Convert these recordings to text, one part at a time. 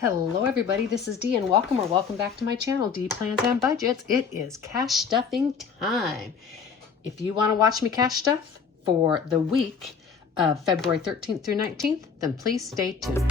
Hello everybody, this is Dee and welcome back to my channel, Dee Plans and Budgets. It is cash stuffing time. If you want to watch me cash stuff for the week of February 13th through 19th, then please stay tuned.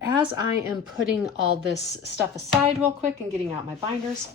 As I am putting all this stuff aside real quick and getting out my binders,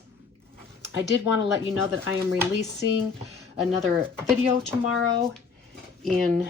I did want to let you know that I am releasing another video tomorrow in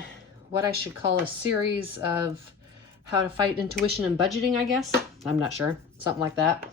what I should call a series of how to fight intuition and budgeting, I guess. I'm not sure, something like that.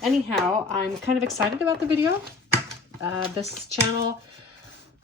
Anyhow, I'm kind of excited about the video. This channel,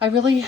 I really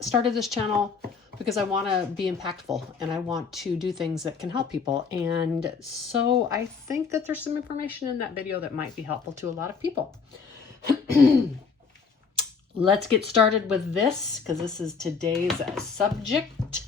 started this channel because I want to be impactful and I want to do things that can help people. And so I think that there's some information in that video that might be helpful to a lot of people. Let's get started with this because this is today's subject.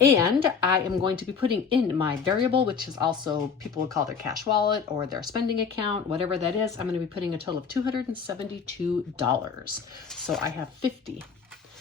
And I am going to be putting in my variable, which is also people would call their cash wallet or their spending account, whatever that is. I'm going to be putting a total of $272. So I have 50,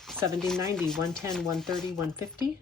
70, 90, 110, 130, 150,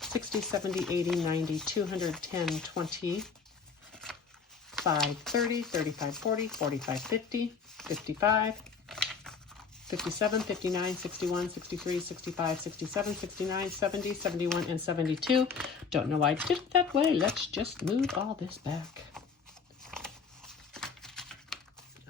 60, 70, 80, 90, 210, 20, 5, 30, 35, 40, 45, 50, 55, 57, 59, 61, 63, 65, 67, 69, 70, 71, and 72. Don't know why I did it that way. Let's just move all this back.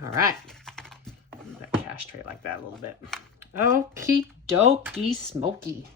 All right. Move that cash tray like that a little bit. Okie dokie smoky.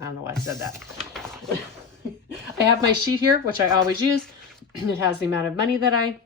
I don't know why I said that. I have my sheet here, which I always use. It has the amount of money that I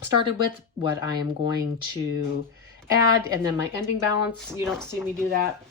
started with, what I am going to add, and then my ending balance. You don't see me do that.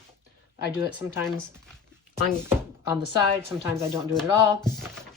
I do it sometimes on the side. Sometimes I don't do it at all.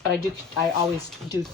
But I always do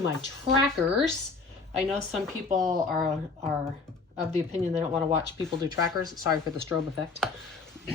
my trackers. I know some people are of the opinion they don't want to watch people do trackers. Sorry for the strobe effect.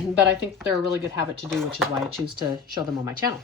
But I think they're a really good habit to do, which is why I choose to show them on my channel.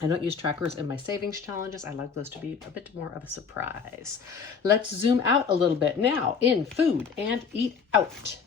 I don't use trackers in my savings challenges. I like those to be a bit more of a surprise. Let's zoom out a little bit now in food and eat out.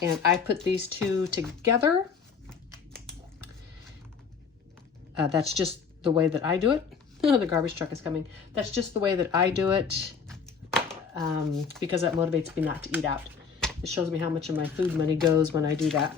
And I put these two together. That's just the way that I do it. The garbage truck is coming. That's just the way that I do it because that motivates me not to eat out. It shows me how much of my food money goes when I do that.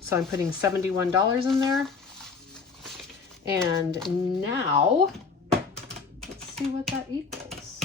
So I'm putting $71 in there. And now, let's see what that equals.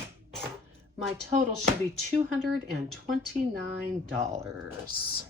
My total should be $229.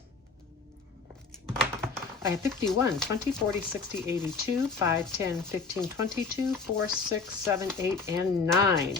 I have 51, 20, 40, 60, 82, 5, 10, 15, 22, 4, 6, 7, 8, and 9.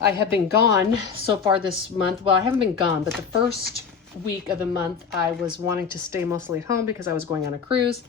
I have been gone so far this month. Well, I haven't been gone, but the first week of the month, I was wanting to stay mostly at home because I was going on a cruise.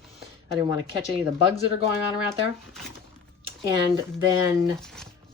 I didn't want to catch any of the bugs that are going on around there. And then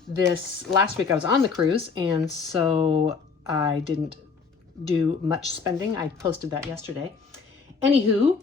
this last week I was on the cruise, and so I didn't do much spending. I posted that yesterday. Anywho,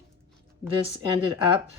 this ended up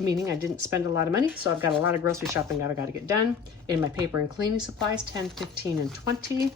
meaning I didn't spend a lot of money, so I've got a lot of grocery shopping that I got to get done. In my paper and cleaning supplies, 10, 15, and 20.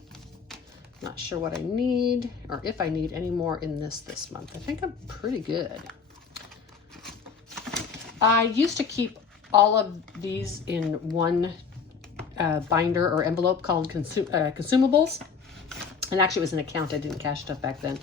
Not sure what I need or if I need any more in this month. I think I'm pretty good. I used to keep all of these in one binder or envelope called consumables. And actually it was an account. I didn't cash stuff back then.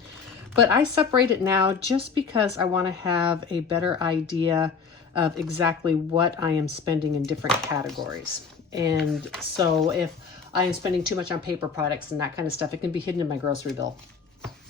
But I separate it now just because I want to have a better idea of exactly what I am spending in different categories. And so if I am spending too much on paper products and that kind of stuff, it can be hidden in my grocery bill.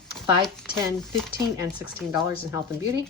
5, 10, 15, and $16 in health and beauty.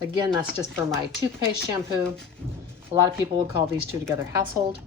Again, that's just for my toothpaste, shampoo. A lot of people will call these two together household.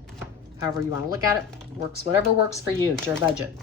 However you want to look at it, works, whatever works for you. It's your budget.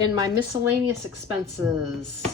In my miscellaneous expenses,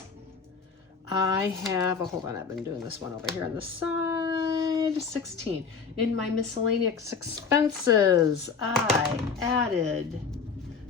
I have, hold on, I've been doing this one over here on the side, 16. In my miscellaneous expenses, I added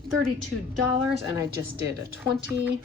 $32, and I just did a 20,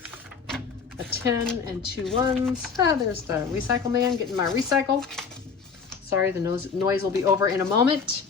a 10, and 2 ones. There's the recycle man getting my recycle. Sorry, the noise will be over in a moment.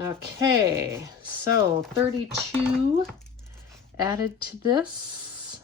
Okay, so 32 added to this.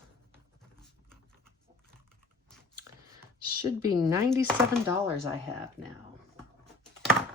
should be $97 I have now.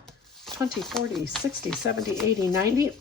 20, 40, 60, 70, 80, 90,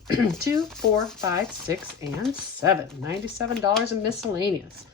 2, 4, 5, 6, and 7. $97 in miscellaneous.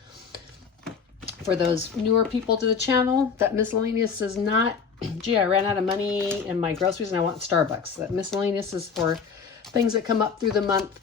For those newer people to the channel, that miscellaneous is not, gee, I ran out of money in my groceries and I want Starbucks. That miscellaneous is for things that come up through the month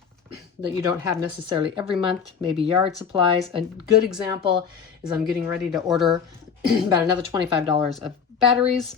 that you don't have necessarily every month, maybe yard supplies. A good example is I'm getting ready to order about another $25 of batteries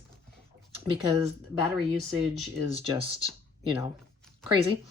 because battery usage is just, you know, crazy.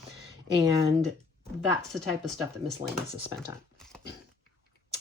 And that's the type of stuff that miscellaneous is spent on.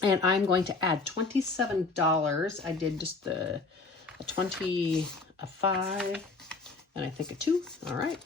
And I'm going to add $27. I did just a 20, a 5, and I think a 2. All right.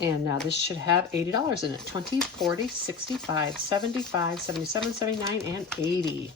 And now this should have $80 in it. 20, 40, 65, 75, 77, 79, and 80.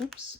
Oops.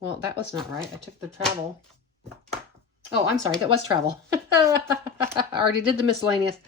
Well, that was not right. I took the travel. Oh, I'm sorry. That was travel. I already did the miscellaneous.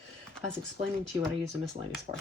I was explaining to you what I use the miscellaneous for.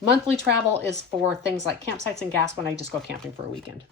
Monthly travel is for things like campsites and gas when I just go camping for a weekend.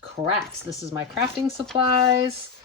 Crafts. This is my crafting supplies.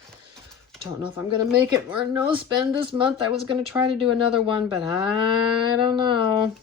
Don't know if I'm going to make it or no spend this month. I was going to try to do another one, but I don't know.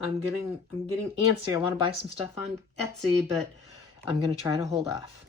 I'm getting antsy. I want to buy some stuff on Etsy, but I'm going to try to hold off.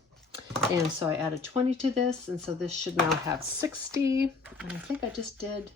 And so I added 20 to this, and so this should now have 60. And I think I just did,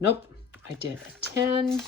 nope, I did a 10,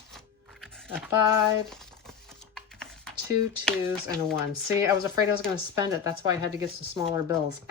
a 5, 2 2s, and a 1. See, I was afraid I was going to spend it. That's why I had to get some smaller bills.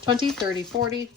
20, 30, 40,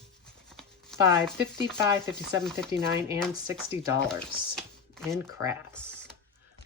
5, 55, 57, 59, and $60 in crafts.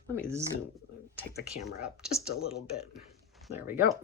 Let me zoom, take the camera up just a little bit. There we go.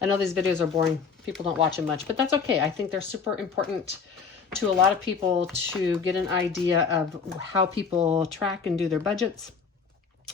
I know these videos are boring. People don't watch them much, but that's okay. I think they're super important to a lot of people to get an idea of how people track and do their budgets.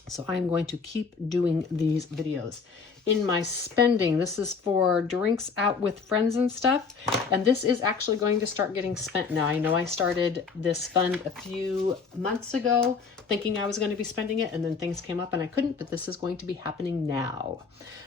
So I'm going to keep doing these videos. In my spending, this is for drinks out with friends and stuff. And this is actually going to start getting spent now. I know I started this fund a few months ago thinking I was going to be spending it, and then things came up and I couldn't, but this is going to be happening now.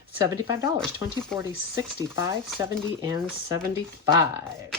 $75, 20, 40, 65, 70, and 75.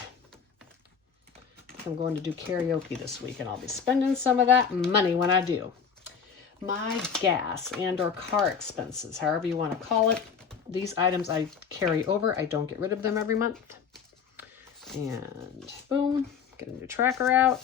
I'm going to do karaoke this week, and I'll be spending some of that money when I do. My gas and or car expenses, however you want to call it. These items I carry over. I don't get rid of them every month. And boom, get a new tracker out.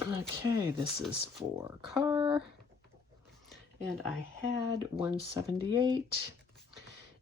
Okay, this is for car. And I had 178.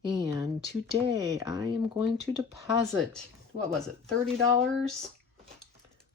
And today I am going to deposit, what was it, $30?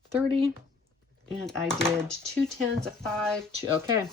30. And I did 2 10s, a 5, 2, okay.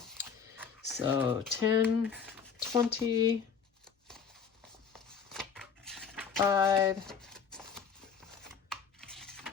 So 10, 20, 5,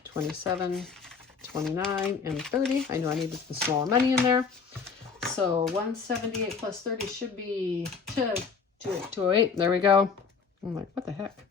27, 29, and 30. I know I needed some smaller money in there. So 178 plus 30 should be 208. There we go. I'm like, what the heck?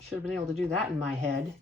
Should have been able to do that in my head.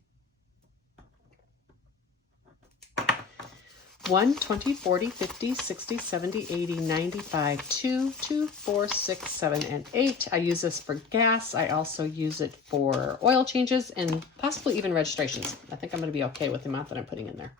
1, 20, 40, 50, 60, 70, 80, 95, 2, 2, 4, 6, 7, and 8. I use this for gas. I also use it for oil changes and possibly even registrations. I think I'm going to be okay with the amount that I'm putting in there.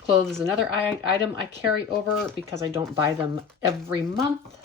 Clothes is another item I carry over because I don't buy them every month,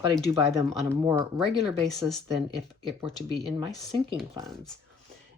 but I do buy them on a more regular basis than if it were to be in my sinking funds.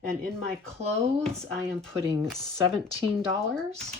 And in my clothes, I am putting $17.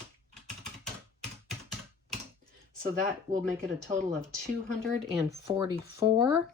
So that will make it a total of $244.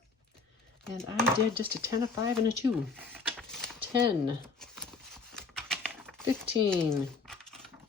And I did just a 10, a 5, and a 2. 10, 15,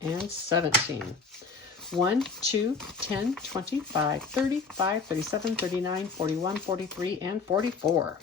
and 17. 1, 2, 10, 25, 35, 37, 39, 41, 43, and 44.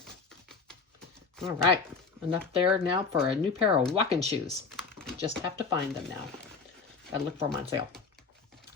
All right, enough there now for a new pair of walking shoes. Just have to find them now. Gotta look for them on sale.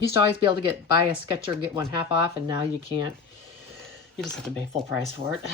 Used to always be able to buy a Skechers, get one half off, and now you can't. You just have to pay full price for it.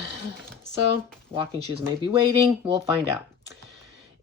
So walking shoes may be waiting. We'll find out.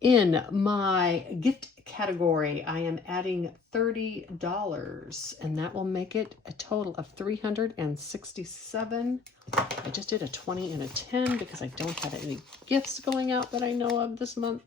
In my gift category, I am adding $30, and that will make it a total of $367. I just did a 20 and a 10 because I don't have any gifts going out that I know of this month.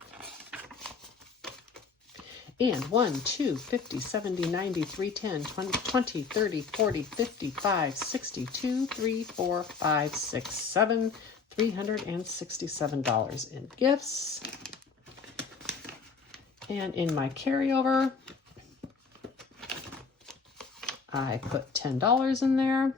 And 1, 2, 50, 70, 90, 3, 10, 20, 30, 40, 55, 62, 3, 4, 5, 6, 7, $367 in gifts. And in my carryover, I put $10 in there.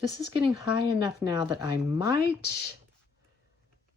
This is getting high enough now that I might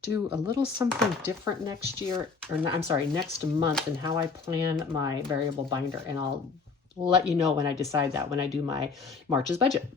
do a little something different next year, or I'm sorry, next month, and how I plan my variable binder. And I'll let you know when I decide that, when I do my March's budget.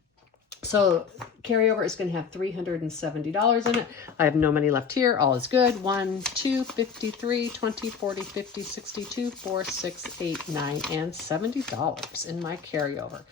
So carryover is going to have $370 in it. I have no money left here. All is good. 1, 2, 53, 20, 40, 50, 62, 4, 6, 8, 9, and $70 in my carryover.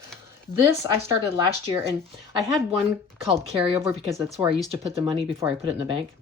This I started last year, and I had one called carryover because that's where I used to put the money before I put it in the bank,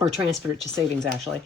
or transferred it to savings actually.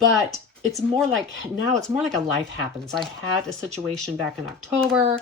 But it's more like, now it's more like a life happens. I had a situation back in October,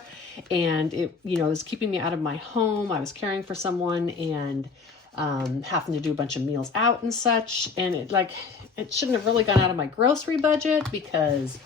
and it, you know, it was keeping me out of my home. I was caring for someone and having to do a bunch of meals out and such. And it shouldn't have really gone out of my grocery budget because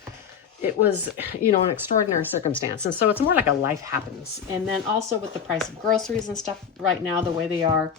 it was, you know, an extraordinary circumstance. And so it's more like a life happens. And then also with the price of groceries and stuff right now, the way they are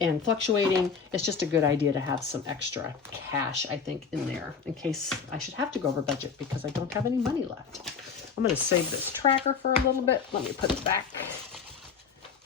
and fluctuating, it's just a good idea to have some extra cash, I think, in there in case I should have to go over budget because I don't have any money left. I'm going to save this tracker for a little bit. Let me put it back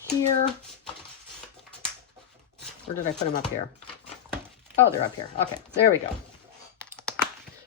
here. Where did I put them up here? Oh, they're up here. Okay, there we go.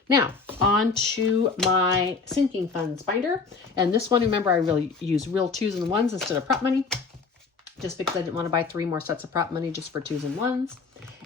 Now, on to my sinking funds binder. And this one, remember, I really use real 2s and 1s instead of prop money, just because I didn't want to buy 3 more sets of prop money just for 2s and 1s.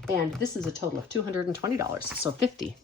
And this is a total of $220. So 50,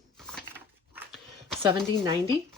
70, 90,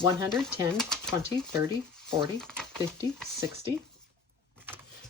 110, 20, 30, 40, 50, 60,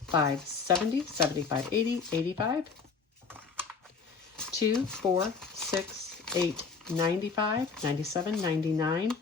5, 70, 75, 80, 85, 2, 4, 6, 8, 95, 97, 99,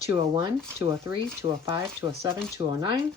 201, 203, 205, 207, 209,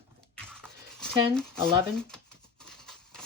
10, 11,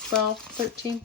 12, 13,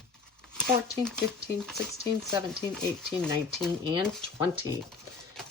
14, 15, 16, 17, 18, 19, and 20.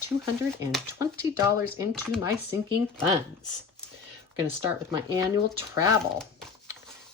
$220 into my sinking funds. We're going to start with my annual travel.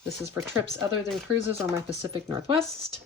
This is for trips other than cruises on my Pacific Northwest.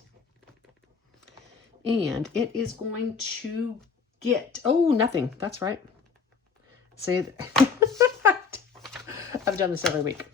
And it is going to get, oh, nothing. That's right. Say, I've done this every week.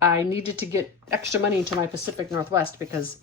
I needed to get extra money into my Pacific Northwest because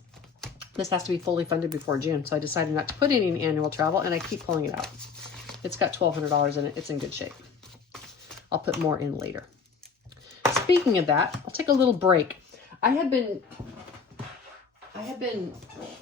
this has to be fully funded before June. So I decided not to put any in annual travel, and I keep pulling it out. It's got $1,200 in it. It's in good shape. I'll put more in later. Speaking of that, I'll take a little break. I have been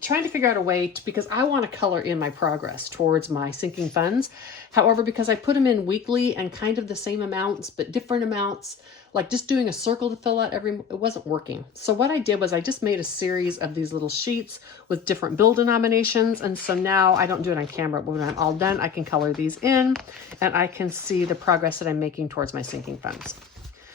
trying to figure out a way to, because I want to color in my progress towards my sinking funds. However, because I put them in weekly and kind of the same amounts, but different amounts, like just doing a circle to fill out it wasn't working. So what I did was I just made a series of these little sheets with different bill denominations. And so now I don't do it on camera, but when I'm all done, I can color these in and I can see the progress that I'm making towards my sinking funds.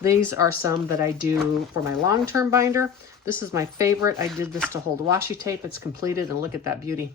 These are some that I do for my long-term binder. This is my favorite. I did this to hold washi tape. It's completed, and look at that beauty.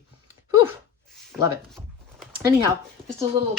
Whew, love it. Anyhow, just a little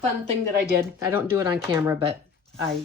fun thing that I did. I don't do it on camera, but I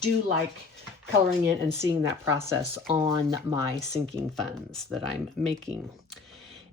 do like coloring it and seeing that process on my sinking funds that I'm making.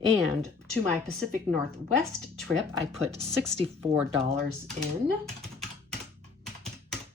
And to my Pacific Northwest trip, I put $64 in.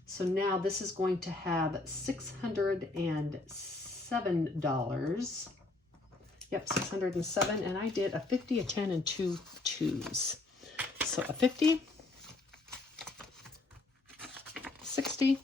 So now this is going to have $607. Yep, 607. And I did a 50, a 10, and 2 2s. So a 50, 60,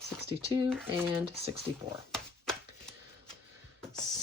62, and 64.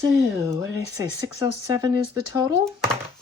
So what did I say? 607 is the total.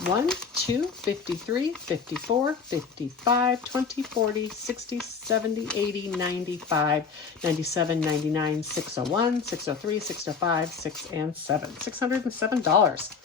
1, 2, 53, 54, 55, 20, 40, 60, 70, 80, 95, 97, 99, 601, 603, 605, 6 and 7. $607.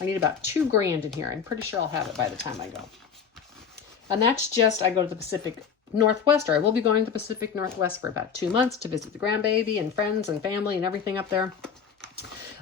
I need about $2,000 in here. I'm pretty sure I'll have it by the time I go. And that's just, I go to the Pacific Northwest, or I will be going to the Pacific Northwest for about 2 months to visit the grandbaby and friends and family and everything up there.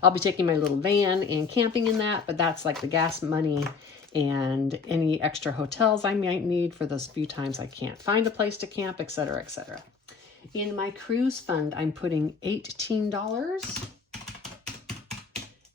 I'll be taking my little van and camping in that, but that's like the gas money and any extra hotels I might need for those few times I can't find a place to camp, etc., etc. In my cruise fund, I'm putting $18.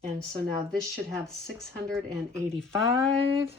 And so now this should have 685.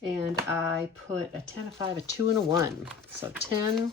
And I put a 10, a 5, a 2, and a 1. So 10,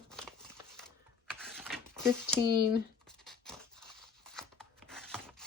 15,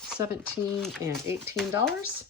17, and $18.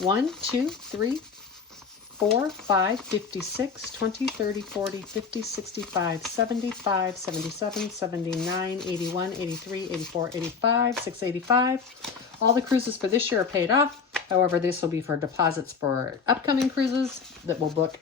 1, 2, 3, 4, 5, 56, 20, 30, 40, 50, 65, 75, 77, 79, 81, 83, 84, 85, 685. All the cruises for this year are paid off. However, this will be for deposits for upcoming cruises that will book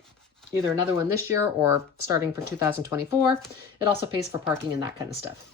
either another one this year or starting for 2024. It also pays for parking and that kind of stuff.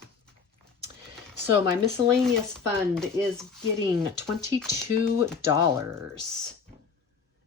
So my miscellaneous fund is getting $22.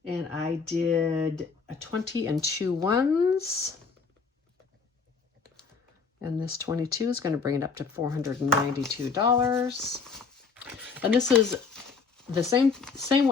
And I did a 20 and 2 ones. And this 22 is going to bring it up to $492. And this is the same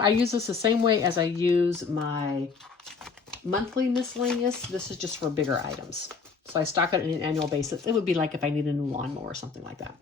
I use this the same way as I use my monthly miscellaneous. This is just for bigger items. So I stock it on an annual basis. It would be like if I need a new lawnmower or something like that.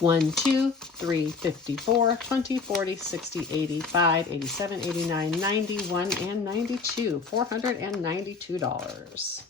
1, 2, 3, 54, 20, 40, 60, 85, 87, 89, 91, and 92. $492.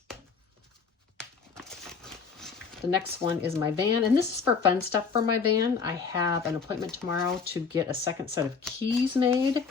The next one is my van, and this is for fun stuff for my van. I have an appointment tomorrow to get a second set of keys made.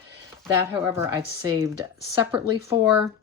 That, however, I've saved separately for.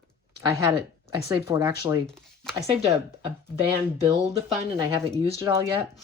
I saved for it actually. I saved a van build fund, and I haven't used it all yet.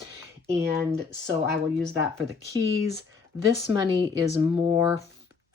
And so I will use that for the keys. This money is more,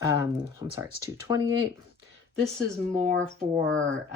I'm sorry, it's $228. This is more for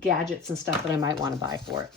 gadgets and stuff that I might want to buy for it.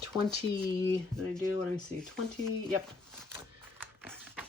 20, did I do, let me see, 20, yep,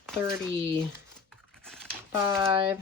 35,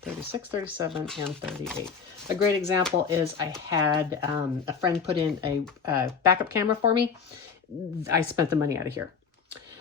36, 37, and 38. A great example is I had a friend put in a backup camera for me. I spent the money out of here.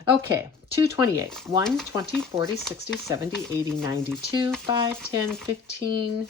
Okay, 228, 1, 20, 40, 60, 70, 80, 92, 5, 10, 15,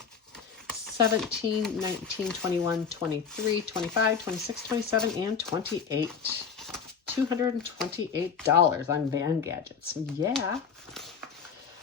17, 19, 21, 23, 25, 26, 27, and 28. $228 on van gadgets. Yeah.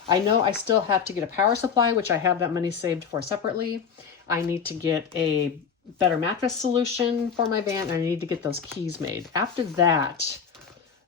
I know I still have to get a power supply, which I have that money saved for separately. I need to get a better mattress solution for my van. And I need to get those keys made. After that,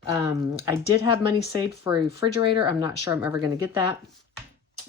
I did have money saved for a refrigerator. I'm not sure I'm ever going to get that,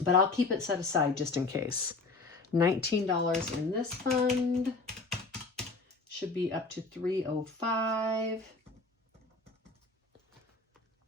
but I'll keep it set aside just in case. $19 in this fund. Should be up to $305.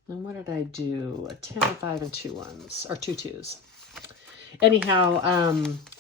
And what did I do? A 10, a 5, and 2 ones, or 2 2s. Anyhow,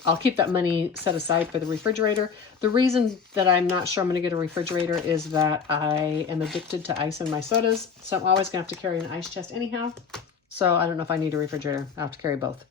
I'll keep that money set aside for the refrigerator. The reason that I'm not sure I'm going to get a refrigerator is that I am addicted to ice in my sodas. So I'm always going to have to carry an ice chest anyhow. So I don't know if I need a refrigerator. I'll have to carry both.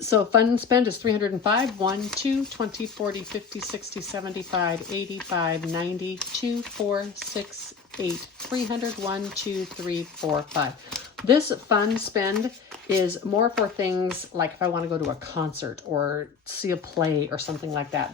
So fund spend is 305, 1, 2, 20, 40, 50, 60, 75, 85, 90, 2, 4, 6, 8, 300, 1, 2, 3, 4, 5. This fund spend is more for things like if I want to go to a concert or see a play or something like that.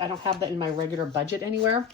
I don't have that in my regular budget anywhere.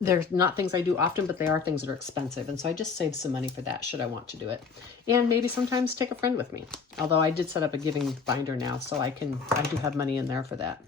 They're not things I do often, but they are things that are expensive. And so I just save some money for that should I want to do it. And maybe sometimes take a friend with me. Although I did set up a giving binder now, so I do have money in there for that.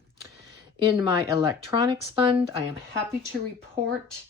In my electronics fund, I am happy to report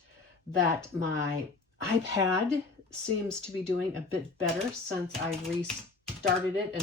that my iPad seems to be doing a bit better since I restarted it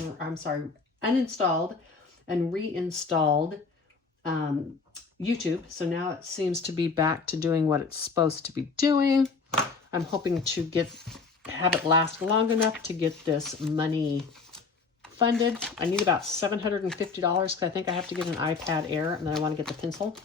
uninstalled and reinstalled YouTube. So now it seems to be back to doing what it's supposed to be doing. I'm hoping to have it last long enough to get this money funded. I need about $750 because I think I have to get an iPad Air, and then I want to get the pencil.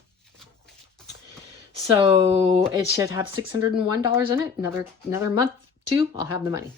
So it should have $601 in it. Another month, 2, I'll have the money.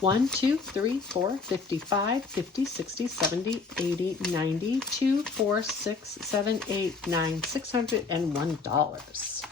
1, 2, 3, 4, 55, 50, 60, 70, 80, 90, 2, 4, 6, 7, 8, 9, $601.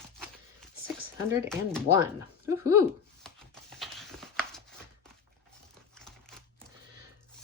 601. Woohoo!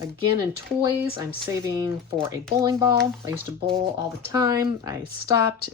Again, in toys, I'm saving for a bowling ball. I used to bowl all the time. I stopped,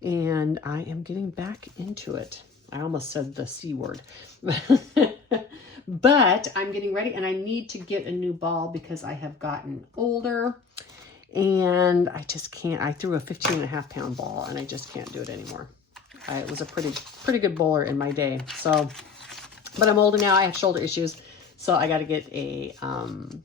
and I am getting back into it. I almost said the C word. But I'm getting ready, and I need to get a new ball because I have gotten older, and I just can't. I threw a 15.5 pound ball, and I just can't do it anymore. I was a pretty good bowler in my day. So, but I'm older now. I have shoulder issues. So I got to get a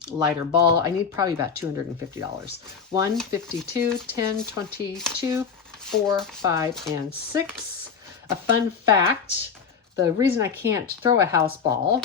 lighter ball. I need probably about $250. 1, 52, 10, 22, 4, 5, and 6. A fun fact, the reason I can't throw a house ball,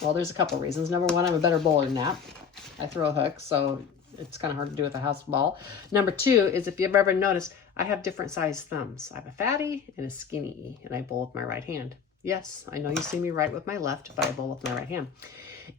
well, there's a couple of reasons. Number one, I'm a better bowler than that. I throw a hook, so it's kind of hard to do with a house ball. Number 2 is, if you've ever noticed, I have different size thumbs. I have a fatty and a skinny, and I bowl with my right hand. Yes, I know you see me right with my left, but I bowl with my right hand.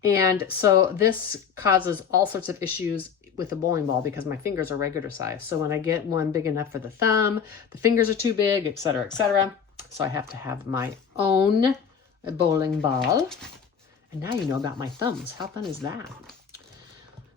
And so this causes all sorts of issues with the bowling ball because my fingers are regular size. So when I get one big enough for the thumb, the fingers are too big, etc., etc. So I have to have my own bowling ball. And now you know about my thumbs. How fun is that?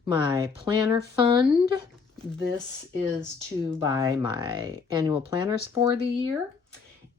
My planner fund. This is to buy my annual planners for the year.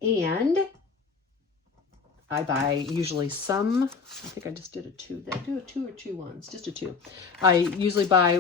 And I buy usually some, I think I just did a 2. Did I do a 2 or 2 ones? Just a 2. I usually buy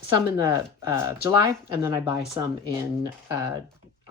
some in the July, and then I buy some in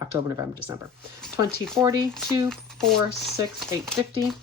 October, November, December. 20, 40, 2, 4, 6, 8, 50.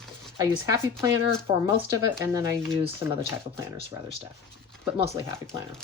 I use Happy Planner for most of it, and then I use some other type of planners for other stuff, but mostly Happy Planner.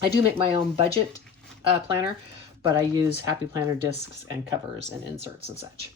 I do make my own budget planner, but I use Happy Planner discs and covers and inserts and such.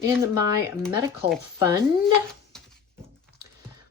In my medical fund,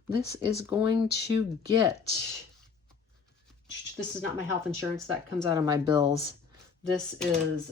this is going to get, this is not my health insurance, that comes out of my bills. This is,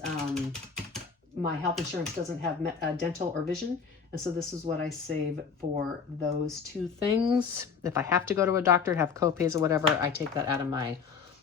my health insurance doesn't have dental or vision, and so this is what I save for those 2 things. If I have to go to a doctor, have co-pays or whatever, I take that out of my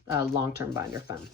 long-term binder fund.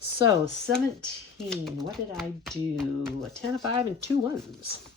So 17, what did I do? A 10, a 5, and 2 ones.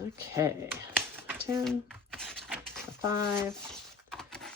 Okay, 10, a 5,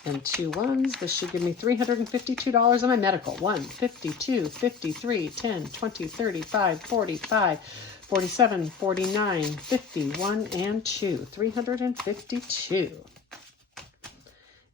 and 2 ones. This should give me $352 on my medical. 1, 52, 53, 10, 20, 35, 45, 47, 49, 50, 1, and 2. 352.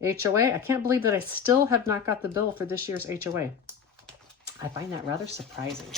HOA. I can't believe that I still have not got the bill for this year's HOA. I find that rather surprising.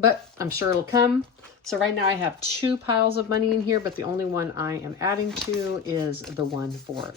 But I'm sure it'll come. So right now I have 2 piles of money in here, but the only one I am adding to is the one for,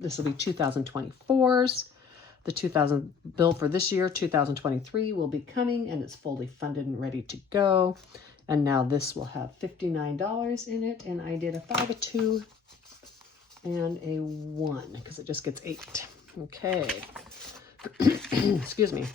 this will be 2024's. The 2000 bill for this year, 2023, will be coming, and it's fully funded and ready to go. And now this will have $59 in it, and I did a 5, a 2, and a 1, because it just gets 8. Okay. Excuse me.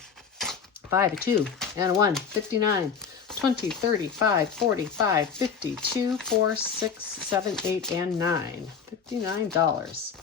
5, a 2, and a 1, 59. 20, 35, 45, 50, 2, 4, 6, 7, 8, and 9. $59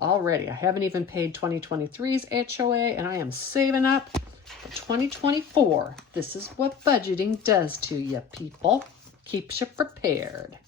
already. I haven't even paid 2023's HOA, and I am saving up for 2024. This is what budgeting does to you, people. Keeps you prepared.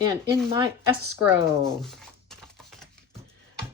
And in my escrow,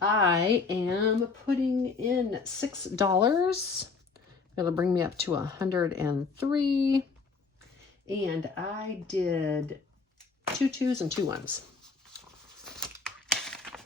I am putting in $6. It'll bring me up to 103. And I did 2 2s and 2 1s.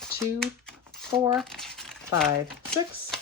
2, 4, 5, 6,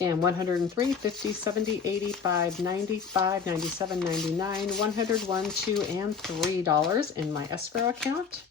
and 103, 50, 70, 85, 95, 97, 99, 101, 2, and $3 in my escrow account.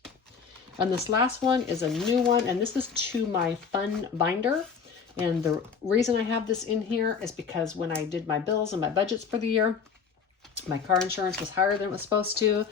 And this last one is a new one, and this is to my fun binder. And the reason I have this in here is because when I did my bills and my budgets for the year, my car insurance was higher than it was supposed to.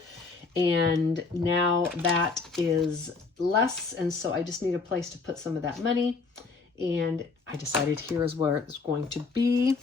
And now that is less. And so I just need a place to put some of that money. And I decided here is where it's going to be.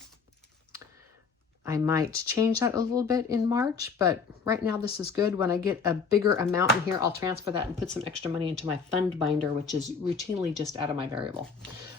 I might change that a little bit in March, but right now this is good. When I get a bigger amount in here, I'll transfer that and put some extra money into my fund binder, which is routinely just out of my variable.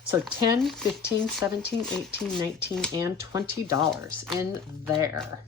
So $10, $15, $17, $18, $19, and $20 in there.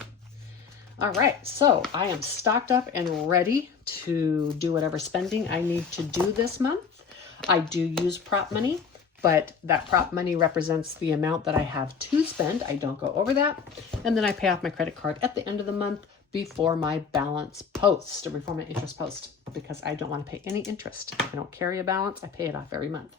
All right, so I am stocked up and ready to do whatever spending I need to do this month. I do use prop money, but that prop money represents the amount that I have to spend. I don't go over that. And then I pay off my credit card at the end of the month before my balance post, or before my interest post, because I don't want to pay any interest. I don't carry a balance. I pay it off every month.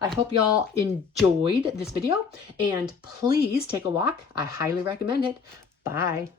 I hope y'all enjoyed this video, and please take a walk. I highly recommend it. Bye.